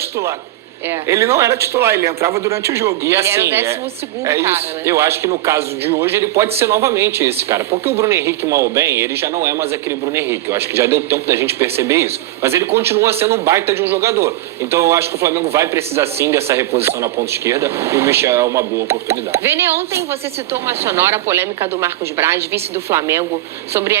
titular. É. Ele não era titular, ele entrava durante o jogo. E assim, ele era o 12º cara, né? Eu acho que no caso de hoje ele pode ser novamente esse cara. Porque o Bruno Henrique, mal ou bem, ele já não é mais aquele Bruno Henrique. Eu acho que já deu tempo da gente perceber isso. Mas ele continua sendo um baita de um jogador. Então eu acho que o Flamengo vai precisar sim dessa reposição na ponta esquerda e o Michel é uma boa oportunidade. Vene, ontem você citou uma sonora polêmica do Marcos Braz, vice do Flamengo, sobre a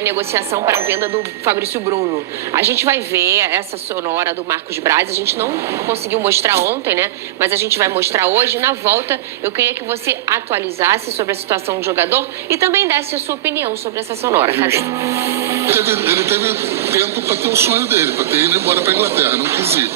negociação para a venda do Fabrício Bruno. A gente vai ver essa sonora do Marcos Braz, a gente não conseguiu mostrar ontem, né? Mas a gente vai mostrar hoje. Na volta, eu queria que você atualizasse sobre a situação do jogador e também desse a sua opinião sobre essa sonora. Cadê? Ele teve tempo para ter o sonho dele, para ter ido embora para a Inglaterra, não quis ir.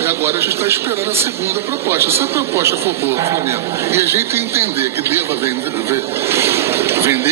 E agora a gente está esperando a segunda proposta. Se a proposta for boa para o Flamengo e a gente entender que deva vender,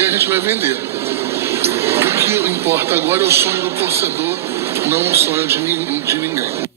a gente vai vender. O que importa agora é o sonho do torcedor, não o sonho de ninguém.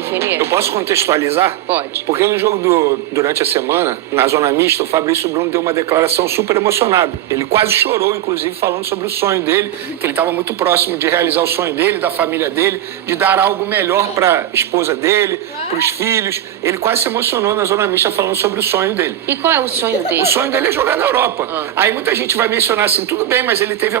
Eu posso contextualizar? Pode. Porque no jogo durante a semana, na zona mista, o Fabrício Bruno deu uma declaração super emocionada. Ele quase chorou, inclusive, falando sobre o sonho dele, que ele estava muito próximo de realizar o sonho dele, da família dele, de dar algo melhor para a esposa dele, para os filhos. Ele quase se emocionou na zona mista falando sobre o sonho dele. E qual é o sonho dele? O sonho dele é jogar na Europa. Aí muita gente vai mencionar assim, tudo bem, mas ele teve a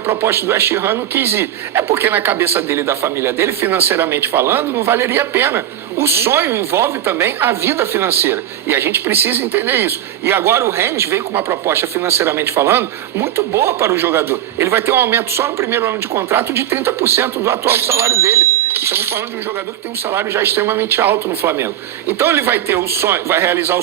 proposta do West Ham, não quis ir. É porque na cabeça dele e da família dele, financeiramente falando, não valeria a pena. O sonho envolve também a vida financeira. E a gente precisa entender isso. E agora o Rennes veio com uma proposta, financeiramente falando, muito boa para o jogador. Ele vai ter um aumento só no primeiro ano de contrato de 30% do atual salário dele. Estamos falando de um jogador que tem um salário já extremamente alto no Flamengo. Então ele vai ter o sonho, vai realizar o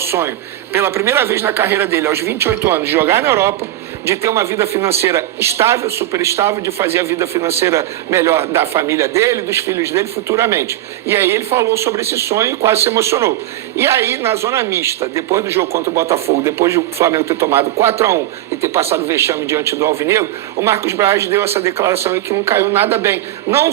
sonho pela primeira vez na carreira dele, aos 28 anos, de jogar na Europa, de ter uma vida financeira estável, super estável, de fazer a vida financeira melhor da família dele, dos filhos dele futuramente. E aí ele falou sobre esse sonho e quase se emocionou. E aí, na zona mista, depois do jogo contra o Botafogo, depois do Flamengo ter tomado 4-1 e ter passado o vexame diante do Alvinegro, o Marcos Braz deu essa declaração aí que não caiu nada bem. Não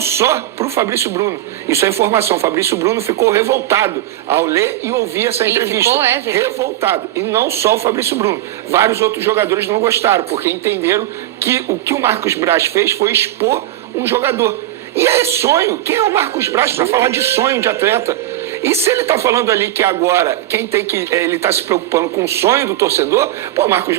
só para o Fabrício Bruno. Isso é informação. O Fabrício Bruno ficou revoltado ao ler e ouvir essa entrevista. Revoltado. E não só o Fabrício Bruno. Vários outros jogadores não gostaram, porque entenderam que o que o Marcos Braz fez foi expor um jogador. E é sonho. Quem é o Marcos Braz para falar de sonho de atleta? E se ele está falando ali que agora ele está se preocupando com o sonho do torcedor, pô, Marcos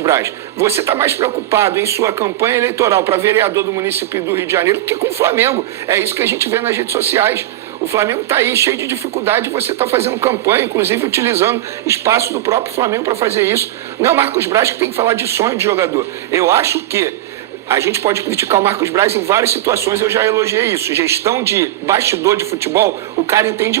Braz, você está mais preocupado em sua campanha eleitoral para vereador do município do Rio de Janeiro do que com o Flamengo. É isso que a gente vê nas redes sociais. O Flamengo está aí cheio de dificuldade, você está fazendo campanha, inclusive utilizando espaço do próprio Flamengo para fazer isso. Não é o Marcos Braz que tem que falar de sonho de jogador. Eu acho que a gente pode criticar o Marcos Braz em várias situações, eu já elogiei isso. Gestão de bastidor de futebol, o cara entende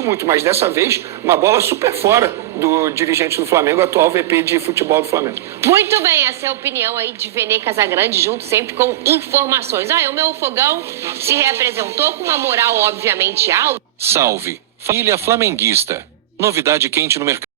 muito, mas dessa vez, uma bola super fora do dirigente do Flamengo, atual VP de futebol do Flamengo. Muito bem, essa é a opinião aí de Vene Casagrande, junto sempre com informações. O meu fogão se reapresentou com uma moral, obviamente, alta. Salve, família flamenguista. Novidade quente no mercado.